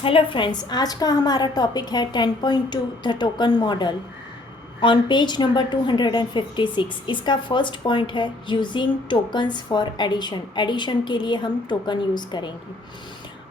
Hello friends, आज का हमारा टॉपिक है 10.2 the token model on page number 256। इसका फर्स्ट पॉइंट है using tokens for addition. Addition के लिए हम टोकन यूज़ करेंगे।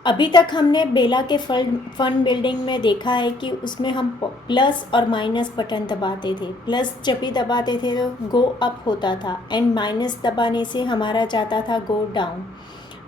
अभी तक हमने बेला के फंड बिल्डिंग में देखा है कि उसमें हम प्लस और माइनस बटन दबाते थे। प्लस जब भी दबाते थे तो गो अप होता था एंड माइनस दबाने से हमारा जाता था गो डाउन।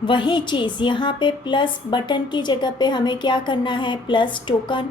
वही चीज़ यहाँ पे प्लस बटन की जगह पे हमें क्या करना है, plus token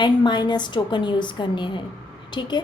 and minus token use करने हैं। ठीक है,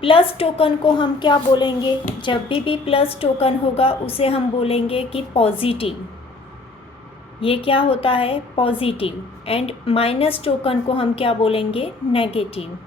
प्लस टोकन को हम क्या बोलेंगे, जब भी प्लस टोकन होगा उसे हम बोलेंगे कि पॉजिटिव। ये क्या होता है, पॉजिटिव। एंड माइनस टोकन को हम क्या बोलेंगे, नेगेटिव।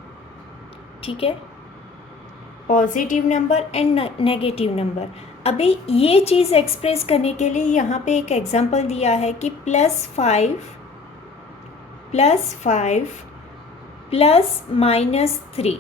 ठीक है, positive number and negative number. अभी ये चीज़ एक्सप्रेस करने के लिए यहाँ पे एक एग्जांपल दिया है कि +5 +−3।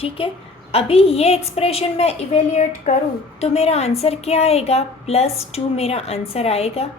ठीक है, अभी ये एक्सप्रेशन मैं इवेल्यूएट करूँ तो मेरा आंसर क्या आएगा, +2 मेरा आंसर आएगा।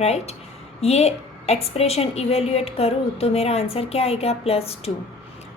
राइट, ये एक्सप्रेशन इवेल्यूएट करूँ तो मेरा आंसर क्या आएगा, +2।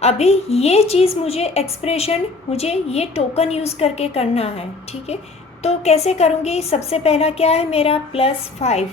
अभी ये चीज़ मुझे ये टोकन यूज़ करके करना है। ठीक है, तो कैसे करूँगी, सबसे पहला क्या है मेरा +5,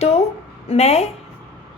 तो मैं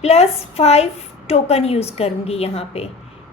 +5 टोकन यूज़ करूँगी। यहाँ पे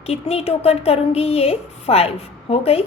कितनी टोकन करूँगी, ये 5 हो गई।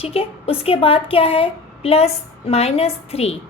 ठीक है, उसके बाद क्या है +−3,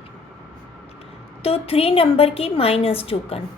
तो 3 नंबर की माइनस टोकन।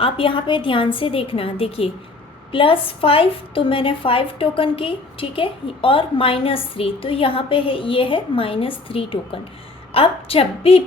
आप यहाँ पे ध्यान से देखना, देखिए +5 तो मैंने 5 टोकन की। ठीक है, और -3 तो यहाँ पे है, ये है -3 टोकन। अब जब भी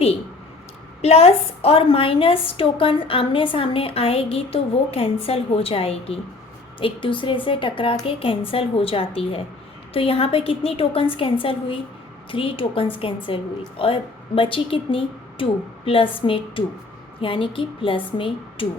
प्लस और माइनस टोकन आमने सामने आएगी तो वो कैंसिल हो जाएगी, एक दूसरे से टकरा के कैंसिल हो जाती है। तो यहाँ पे कितनी टोकन्स कैंसिल हुई, 3 टोकन्स कैंसिल हुई, और बची कितनी, 2, प्लस में 2, यानी कि प्लस में 2।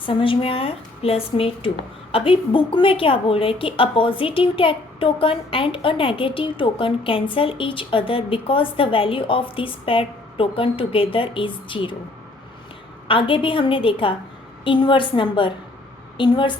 समझ में आया, प्लस में 2। अभी बुक में क्या बोल रहे हैं कि a positive token and a negative token cancel each other because the value of this pair token together is 0। आगे भी हमने देखा इन्वर्स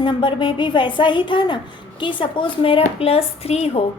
नंबर में भी वैसा ही था ना, कि सपोज मेरा +3 हो,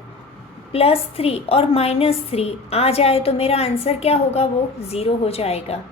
+3 और -3 आ जाए तो मेरा आंसर क्या होगा, वो 0 हो जाएगा।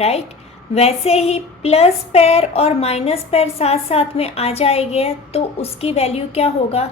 राइट, वैसे ही प्लस पेयर और माइनस पेयर साथ साथ में आ जाएंगे तो उसकी वैल्यू क्या होगा,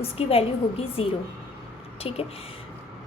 उसकी वैल्यू होगी 0। ठीक है,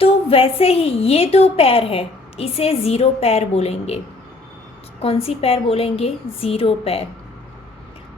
तो वैसे ही ये 2 पेयर है, इसे 0 पेयर बोलेंगे। कौन सी पेयर बोलेंगे, 0 पेयर।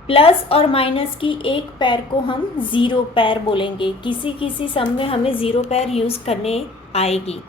प्लस और माइनस की एक पेयर को हम 0 पेयर बोलेंगे। किसी किसी सम में हमें 0 पेयर यूज़ करने आएगी।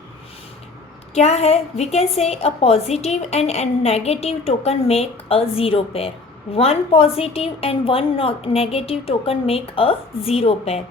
क्या है, we can say a positive and negative token make a 0 pair, 1 positive and 1 negative token make a 0 pair.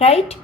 Right,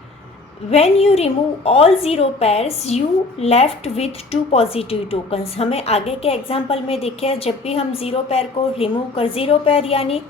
when you remove all 0 pairs you left with 2 positive tokens. हमें आगे के example में देखिए, जब भी हम 0 पेयर को remove कर, 0 पेयर यानी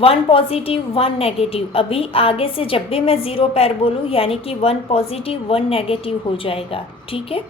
1 पॉजिटिव 1 नेगेटिव, अभी आगे से जब भी मैं 0 पेयर बोलूँ यानी कि 1 पॉजिटिव 1 नेगेटिव हो जाएगा। ठीक है,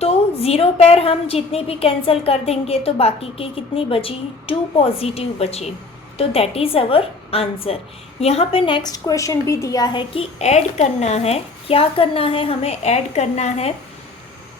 तो 0 पेयर हम जितनी भी कैंसिल कर देंगे तो बाकी की कितनी बची, 2 पॉजिटिव बचे। तो दैट इज़ अवर आंसर। यहाँ पे नेक्स्ट क्वेश्चन भी दिया है कि ऐड करना है, क्या करना है, हमें ऐड करना है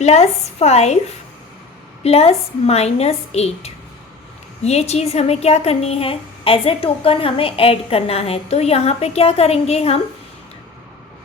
+5 +−8। ये चीज़ हमें क्या करनी है, एज ए टोकन हमें ऐड करना है। तो यहाँ पे क्या करेंगे हम,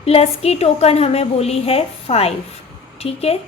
प्लस की टोकन हमें बोली है 5। ठीक है,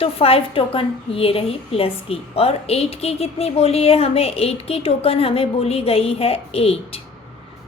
तो 5 टोकन ये रही प्लस की, और 8 की कितनी बोली है हमें, 8 की टोकन हमें बोली गई है 8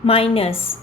माइनस।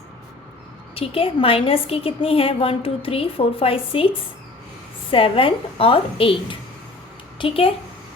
ठीक है, माइनस की कितनी है, 1 2 3 4 5 6 7 और 8। ठीक है,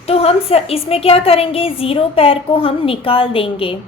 तो हम इसमें क्या करेंगे, 0 पेयर को हम निकाल देंगे।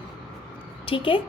ठीक है,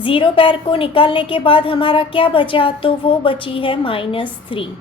0 पेयर को निकालने के बाद हमारा क्या बचा, तो वो बची है -3।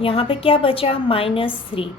यहाँ पे क्या बचा, -3।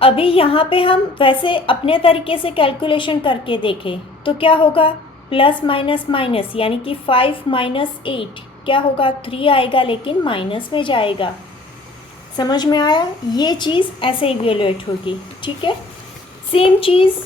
अभी यहाँ पे हम वैसे अपने तरीके से कैलकुलेशन करके देखें तो क्या होगा, प्लस माइनस माइनस यानी कि 5 - 8 क्या होगा, 3 आएगा लेकिन माइनस में जाएगा। समझ में आया? ये चीज़ ऐसे इवेल्युएट होगी, ठीक है। सेम चीज़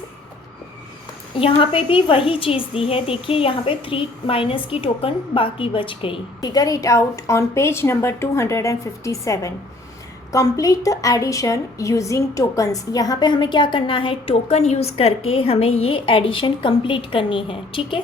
यहाँ पे भी वही चीज़ दी है। देखिए यहाँ पे 3 माइनस की टोकन बाकी बच गई। Figure it out on page number 257। Complete the addition using tokens. यहाँ पे हमें क्या करना है, टोकन यूज़ करके हमें ये एडिशन कंप्लीट करनी है, ठीक है।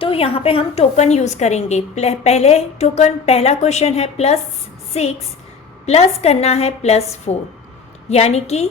तो यहाँ पे हम टोकन यूज़ करेंगे। पहले टोकन, पहला क्वेश्चन है +6 प्लस करना है +4, यानी कि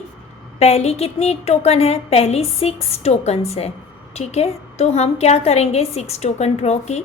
पहली कितनी टोकन है, पहली 6 टोकन्स है, ठीक है। तो हम क्या करेंगे, 6 टोकन ड्रॉ की।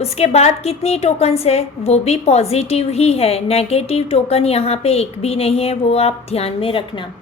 उसके बाद कितनी टोकन्स है, वो भी पॉजिटिव ही है, नेगेटिव टोकन यहाँ पे एक भी नहीं है, वो आप ध्यान में रखना।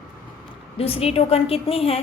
दूसरी टोकन कितनी है,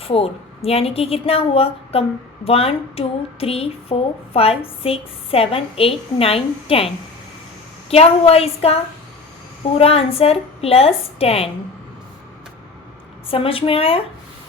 4, यानी कि कितना हुआ, कम 1 2 3 4 5 6 7 8 9 10। क्या हुआ इसका पूरा आंसर, +10। समझ में आया?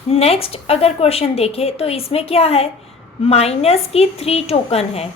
नेक्स्ट अगर क्वेश्चन देखें तो इसमें क्या है, माइनस की 3 टोकन है,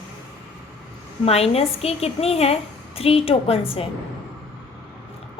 माइनस की कितनी है, 3 टोकन्स है,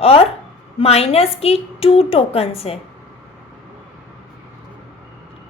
और माइनस की 2 टोकन्स है।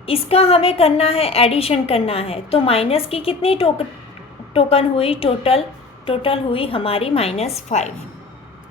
इसका हमें करना है, एडिशन करना है। तो माइनस की कितनी टोकन हुई, टोटल हुई हमारी -5,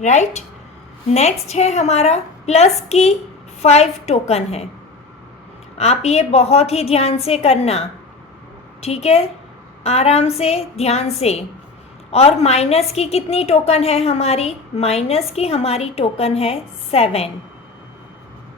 राइट। नेक्स्ट है हमारा प्लस की 5 टोकन है। आप ये बहुत ही ध्यान से करना, ठीक है, आराम से, ध्यान से। और माइनस की कितनी टोकन है हमारी, माइनस की हमारी टोकन है 7।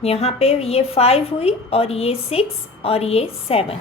यहाँ पे ये 5 हुई और ये 6 और ये 7।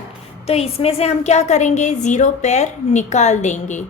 तो इसमें से हम क्या करेंगे, 0 पैर निकाल देंगे।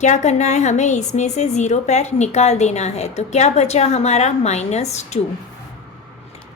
क्या करना है हमें, इसमें से 0 पैर निकाल देना है। तो क्या बचा हमारा, -2।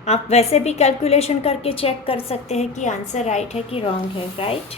आप वैसे भी कैलकुलेशन करके चेक कर सकते हैं कि आंसर राइट है कि रॉन्ग है, राइट।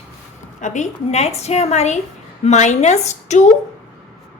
अभी नेक्स्ट है हमारी -2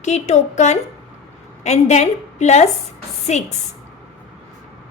की टोकन एंड देन +6।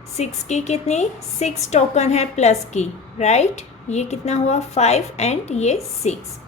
6 की कितनी, 6 टोकन है प्लस की, राइट। ये कितना हुआ, 5 एंड ये 6।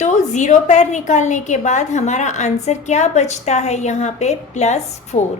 तो 0 पैर निकालने के बाद हमारा आंसर क्या बचता है यहाँ पे, +4,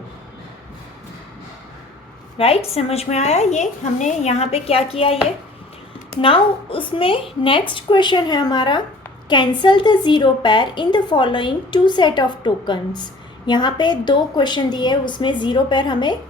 राइट। समझ में आया? ये हमने यहाँ पे क्या किया, ये नाउ उसमें नेक्स्ट क्वेश्चन है हमारा, कैंसल द 0 पैर in the following 2 set of tokens. यहाँ पे 2 क्वेश्चन दिए, उसमें 0 पैर हमें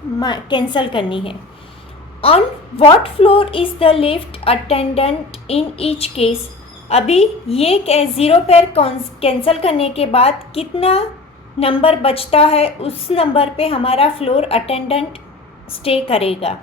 कैंसिल करनी है। On what floor is the lift attendant in each case. अभी ये 0 पैर कैंसिल करने के बाद कितना नंबर बचता है, उस नंबर पे हमारा फ्लोर अटेंडेंट स्टे करेगा।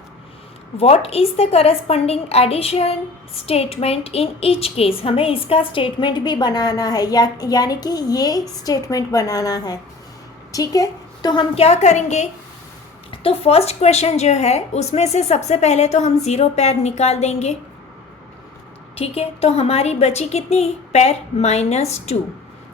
What is the corresponding addition statement in each case। हमें इसका स्टेटमेंट भी बनाना है, यानी कि ये स्टेटमेंट बनाना है, ठीक है। तो हम क्या करेंगे, तो फर्स्ट क्वेश्चन जो है उसमें से सबसे पहले तो हम 0 पैर निकाल देंगे, ठीक है। तो हमारी बची कितनी पैर, -2।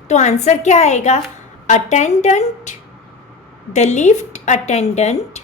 तो आंसर क्या आएगा, attendant, the lift attendant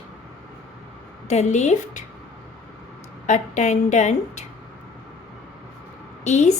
is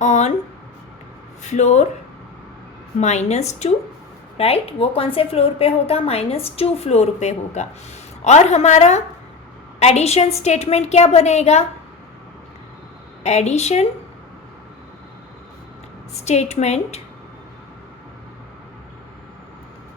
on floor -2, right. वो कौन से फ्लोर पे होगा, -2 फ्लोर पे होगा। और हमारा एडिशन स्टेटमेंट क्या बनेगा, एडिशन स्टेटमेंट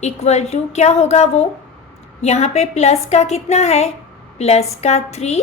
इक्वल टू क्या होगा, वो यहाँ पे प्लस का कितना है, प्लस का 3,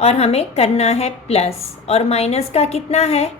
और हमें करना है प्लस, और माइनस का कितना है,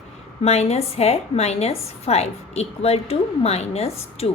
माइनस है -5 equal to -2,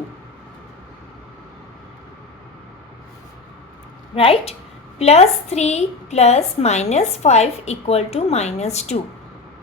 right. +3 plus -5 equal to -2।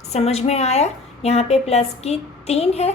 समझ में आया? यहाँ पे प्लस की 3 है,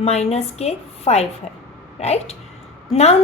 माइनस के 5 है, राइट। नाउ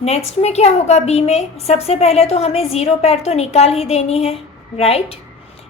नेक्स्ट में क्या होगा, बी में सबसे पहले तो हमें 0 पैर तो निकाल ही देनी है, राइट।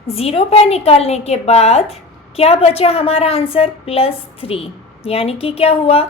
0 पैर निकालने के बाद क्या बचा हमारा आंसर, +3, यानी कि क्या हुआ,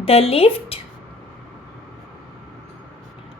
the lift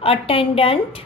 attendant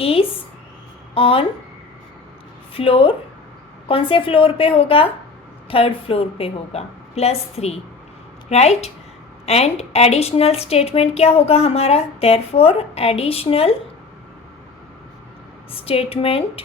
is on floor कौन से फ्लोर पे होगा? थर्ड फ्लोर पे होगा, +3, राइट। एंड एडिशनल स्टेटमेंट क्या होगा हमारा? देयरफॉर एडिशनल स्टेटमेंट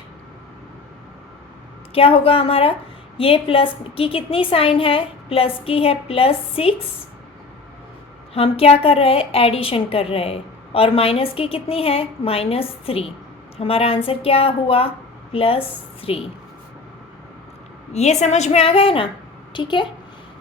क्या होगा हमारा? ये प्लस की कितनी साइन है? प्लस की है +6, हम क्या कर रहे हैं? एडिशन कर रहे हैं। और माइनस की कितनी है? -3। हमारा आंसर क्या हुआ? +3। ये समझ में आ गया ना? ठीक है।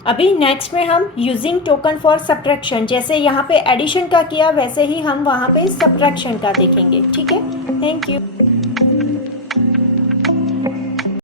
अभी नेक्स्ट में हम यूजिंग टोकन फॉर सब्ट्रैक्शन, जैसे यहाँ पे एडिशन का किया वैसे ही हम वहाँ पे सब्ट्रैक्शन का देखेंगे। ठीक है, थैंक यू।